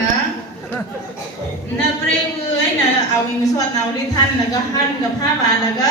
นะนับเรียกไอ้น่ะเอาวิมสวดเอาดิท่านแล้วก็หันกับผ้าบาแล้วก็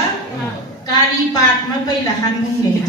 การีปาดมาไปละหันมึงเนี่ย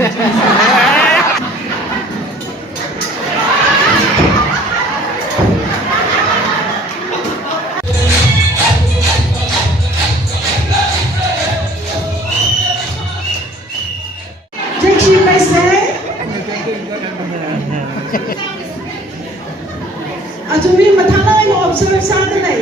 Ajumi mathala yo observe sa dai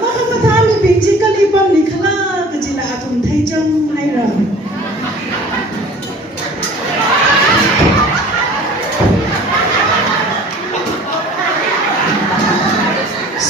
ma matha mi basically pam nikhala kajila atum thaijam haira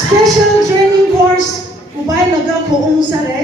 special training course ubai laga ko ong sare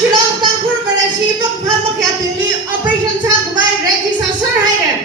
Shillong Tangpur Barashi Bak Phamak Yapili Operation Sakbai Register Haiden.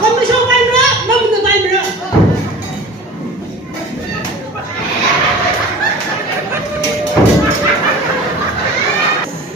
Không show bay nữa, không được bay nữa.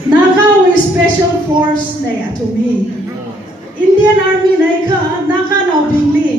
Naka with special force này to me. Indian Army này ka Naka nào bingli.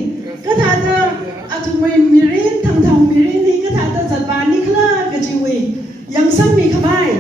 Cái thà đó atumai mirin thang mirin ni cái thà đó giật bàn ni khla cái gì vậy? Yang sang mi khamai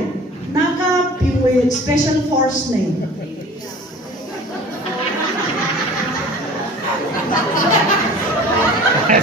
Naka with special force này.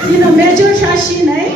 You know Major Shashi này.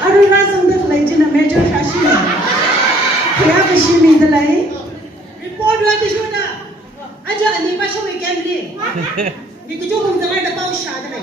Aruna sang được lấy trên Major Shashi này. Kaya kasi mi dalay. Report wa kishu na. Aja ani pa show weekend ni. Ni kujo kung tangay na pau siya dai.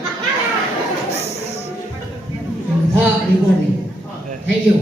Ha, report ni. Thank you.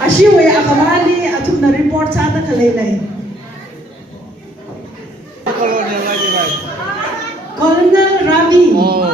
Ashiwe akamali atum na report sa ata kalaylay. Colonel lagi bhai. Colonel Ravi. Oh.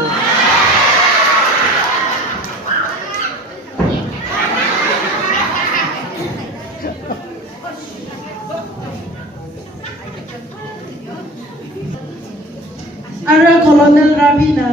Ara Colonel Ravi na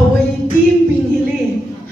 away team ping hili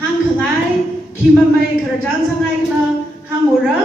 hang khangai khimamai kharajang sangai na hangura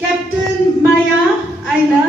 Captain Maya aina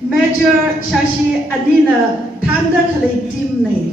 Major Shashi Adina thanda khalai team nei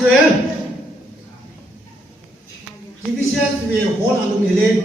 Chuyện TBCS về hỗn ăn đồng lên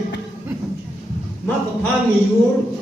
mà có pha nghỉ uống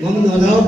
mong nữa đâu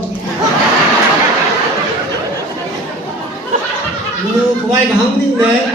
như quay mà hăng ninh đấy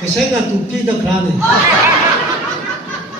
cái xe là tụt kia được ra này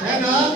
thế đó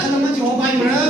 khả năng mà chỗ bay mà đó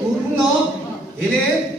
tụt cũng nó thế đấy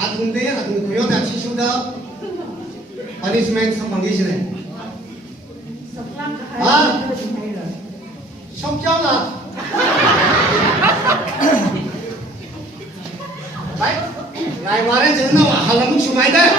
아동들 아동 고려대 치수다 punishment 상관계시네 아 성격아 đấy ngày qua đấy chứ nó hả lắm chú mày đấy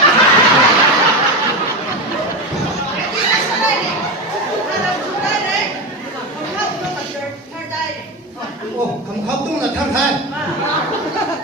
ô cầm khóc tung là thằng thai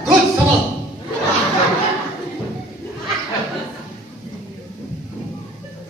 good sao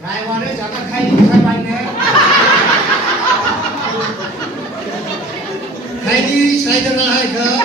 Rai qua đấy chẳng có khai bánh đấy khai đi sai cho nó hay cơ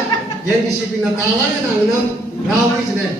dân đi shipping là ta lấy cái nào nữa rau cái gì này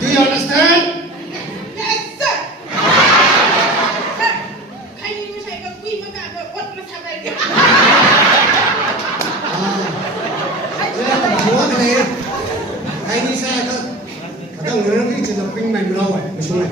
do you understand? Yes sir. Khai niไม่ใช่ก็คุยมากันว่าวัดมาทำอะไรกัน thế là tầm chúa cái này khai đi sai cơ cái thằng nữa cái chuyện là pin mày đâu rồi cái xuống này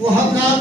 của hợp nào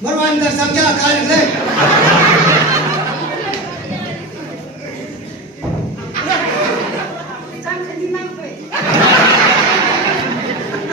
mất anh ta sang cha cái được đấy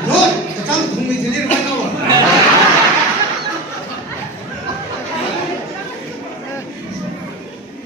rồi trong thùng mình thì liên quan đâu à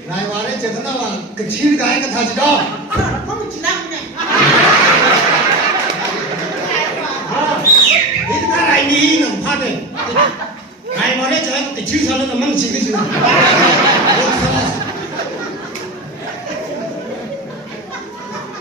lại vào đấy chỉ có nào à cái chi cái thằng gì đó không chỉ làm này cái này đi nằm phát này cái 말에 저 지사는 망치기 좀.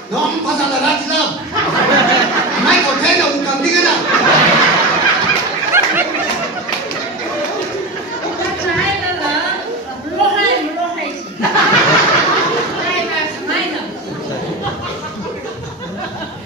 너무 파산다 라지다. 마이크 태가 운강 니가나. trái là lô hai chỉ hai và hai nữa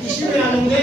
20년 넘게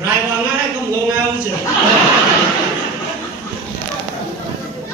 라이브가 좀 농아오지.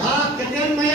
아, 그때는 뭐야?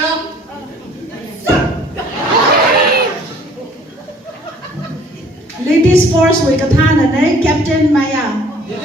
Ladies first với cái than này Captain Maya. 이래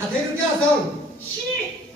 아테르 껴서 신이.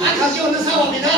아, 다시 오는 사업이다.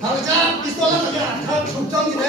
가자, 피스톨라 가자. 다 걱정이네.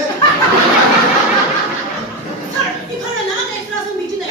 이 칼에 나한테 있어서 미치네.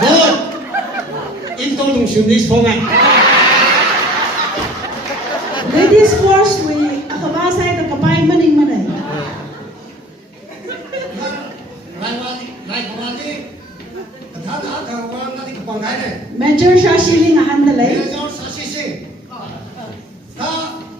뭐 인도동 심리 소매. Ladies first với cái ba sai cái bay mình đi mình này. 라이브라니. 다 나가 나니 급한 가네. Major Shashili nga handle. 그래서 사실상 다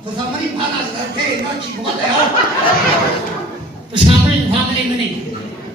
도사만이 받아서 대 맞기 고맙다요. 도사만이 화들이 뭐니?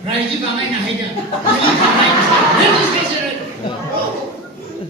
라이지 가만히 나해자. 이 가만히 내가 세세를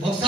복사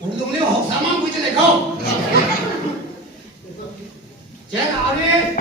우리 동네 복사만 보이잖아요. 고. 제가 아래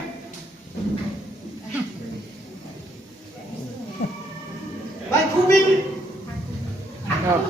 마이 쿠빙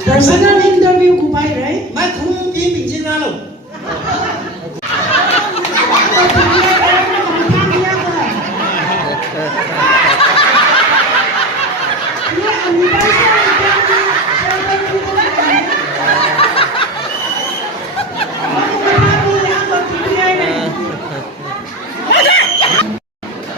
Personal interview của bay right? 마이 쿠빙 빙진하러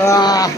아,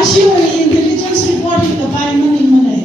Assume intelligence reporting the by money money.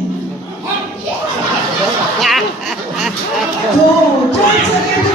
Go, don't forget to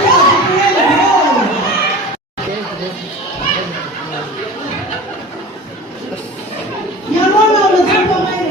Yaron na ulit ang pamay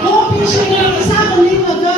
kung pising na isa kung lima ka,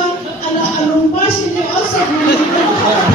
along basin niyo also kung lima ka,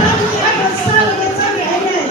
kami agad sa lagat sa kaya.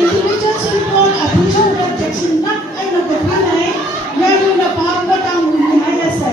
Intelligence report official protection nak ay nagpapanay meron na pahawat ang UNISA.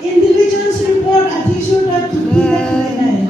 Intelligence report official na tutunan.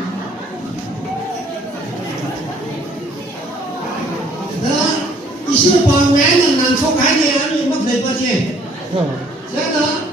나 이슈 방외는 난 속하게 아니 뭐 될거지. 제가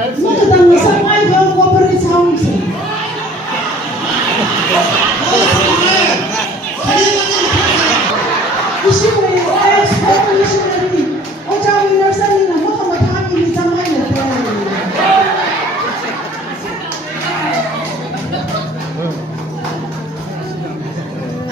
Magandang masamay ba ang corporate house? Issue ay export issue na rin. O dyan yung nasa nila mo kamataki ni Samay na pera.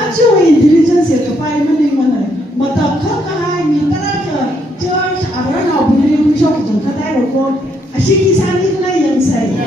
Actually, intelligence ito pa ay maning manay. Matabka kahay, mitara ka, George, abara na binili ko siya kung katay ko. Ashiki sani na yan sa'yo.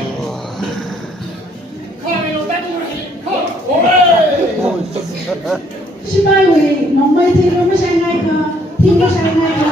Shibay way, nung may tilo mo siya ngay ka, tilo siya ngay ka,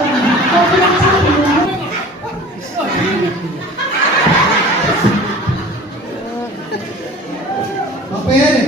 kopi ang sabi mo.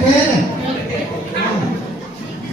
pwede.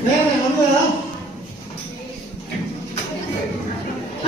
Pwede, ano ba?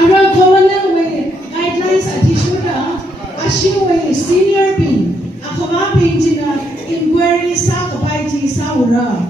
Our governor way, guidelines at issue na, assume way, senior P, ako ba pinji na inquiry sa kapay sa ura.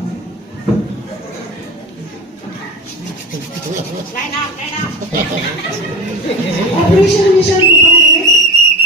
operation mission kupare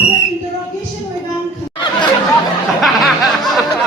ana interrogation wegang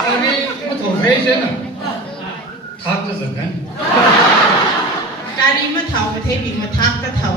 Sabi, motivation à? Thác là gì đấy? การีมาเถาประเทศบินมาทักก็เถา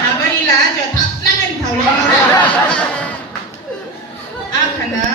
หาบริลาจะทักนั่งกันเถาเลยอาขณะ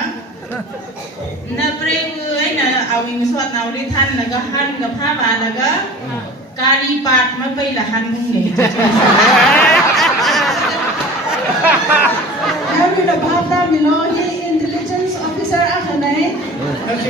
นับเรียงเลยนะเอาวิงสวดเอาดิท่านแล้วก็หันกับผ้าบาแล้วก็การีปาดมาไปละหันมึงเนี่ย have you about that you know he intelligence officer akhanai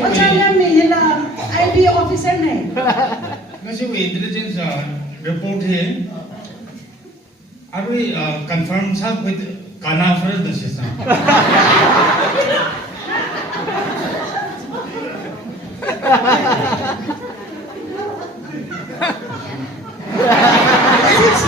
ochana mi hila IB officer nai Ngasi we intelligence report he. Are we confirm sab with Kana for the system? 6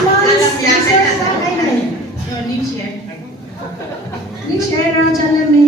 months research sa kai nai เออนี่เชียร์ ni share ra chana mi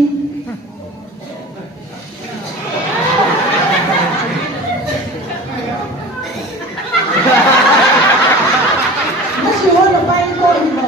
na si ho na pai ko ni ba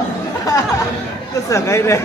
Cứ sợ cái này.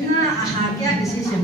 那哈家的是什么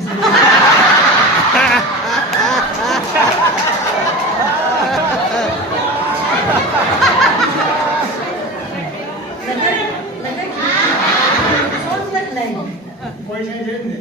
？Quay sang thế này.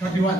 31.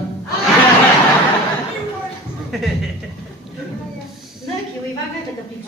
那给尾巴盖这个比方。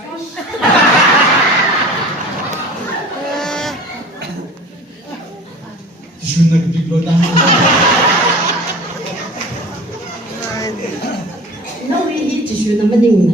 Shun na big load dah.那唯一只需那么定呢？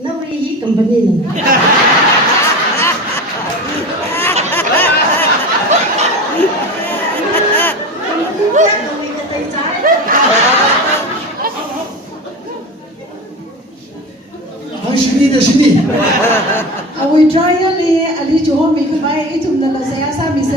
那唯一根本的呢？ Oh, sini dah sini. awi trial ni ali jo mi ka bai itum na la saya sa mi se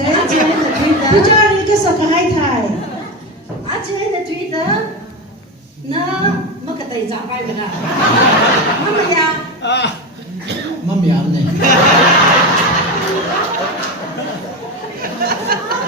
pujari ka sa ka hai thai 而且那推的，那没个对咋办的啦？妈妈呀， Mam yam ni.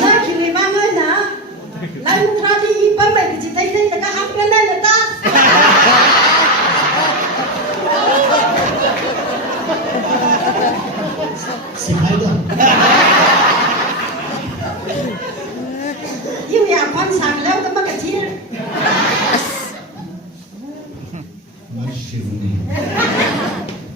那给尾巴我呢？来，我看你一般买的就对对，那个还不能那个。 Sikhai dah. 因为啊，观赏了都没个钱。 Masih ni.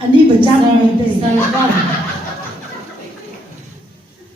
ani ba jam mai de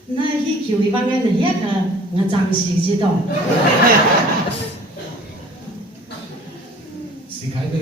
那一给尾巴我那些个我长习知道。 Sikhai dah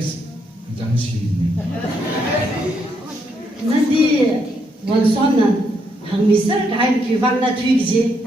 jangan sini. 那的我说呢，很没事儿，还给放那推个去。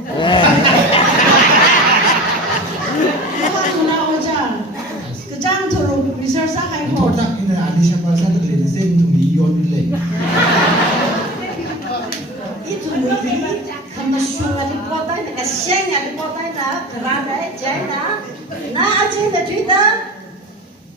na o cha ka jang thoro research sa kai ho Kau tak ini ada siapa sahaja boleh sen tu milion le. 一土没地，他们说了的包袋那个鲜呀的包袋呢，可拉的摘的，那而且的推的，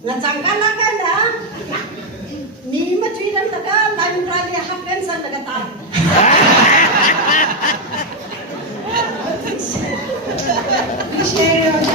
我长干那个的，你们推的那个来不来的还跟上那个大。 ni share ra cha